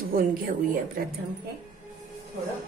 धुवून घेऊया प्रथम हे थोडं.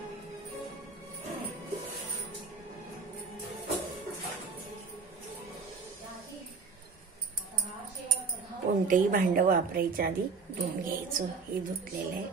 कोणतेही भांडं वापरायच्या आधी धुवून घ्यायचं. हे धुतलेलं आहे,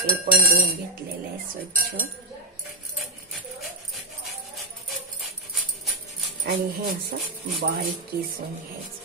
हे पण धुवून घेतलेलं आहे स्वच्छ. आणि हे असं बारीक किसून घ्यायचं.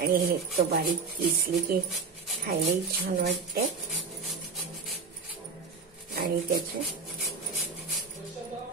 आणि हे तो बारीक किसली की खायलाही छान वाटते. आणि त्याचे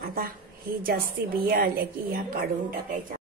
आता ही जास्ती बिया आल्या की ह्या काढून टाकायच्या.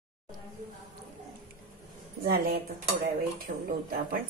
झालंय, आता थोडा वेळ ठेवलं होतं आपण.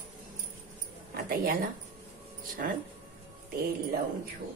आता याला छान तेल लावून घेऊ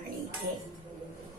आणि इथे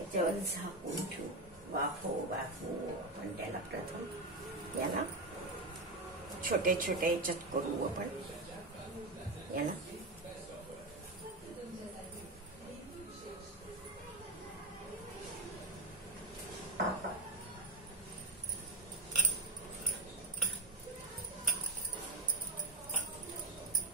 याच्यावर झाकून ठेवू. वाफवू आपण त्याला. प्रथम याला छोटे छोटे याच्यात करू आपण याला.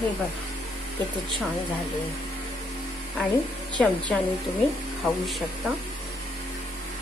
हे बघा किती छान झाले. आणि चमच्याने तुम्ही खाऊ शकता.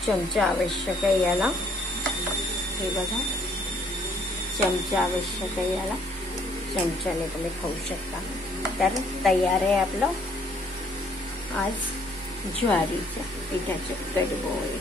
चमचा आवश्यक आहे याला. हे बघा, चमचा आवश्यक आहे याला. चमच्याने तुम्ही खाऊ शकता. तर तयार आहे आपलं आज ज्वारीच्या पिठाचे कडबोळे.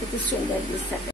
किती सुंदर दिसतात.